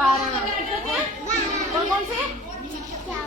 12 कौन कौन से?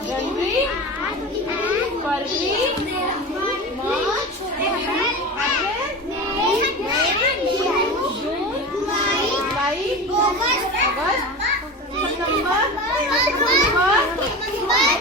जनवरी, फरवरी, मार्च, अप्रैल, जून, जुलाई, अगस्त, सितंबर,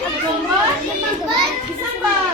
अक्टूबर, दिसंबर।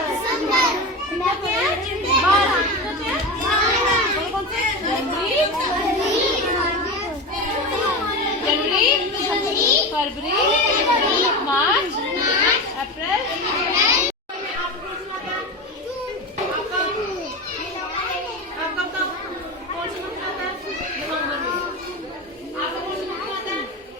फरवरी, मार्च, अप्रैल,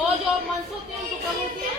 और जो मंथ होते हैं उनको कब होते हैं?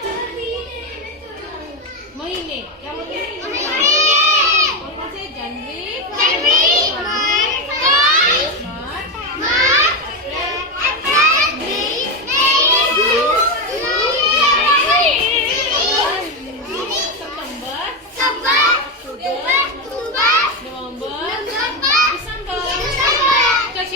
महीने। क्या होते हैं? कौन से? जनवरी,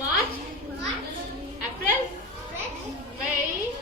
मार्च, अप्रैल, मई,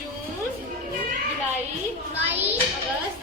जून, जुलाई, अगस्त,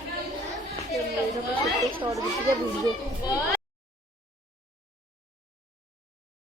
सितंबर।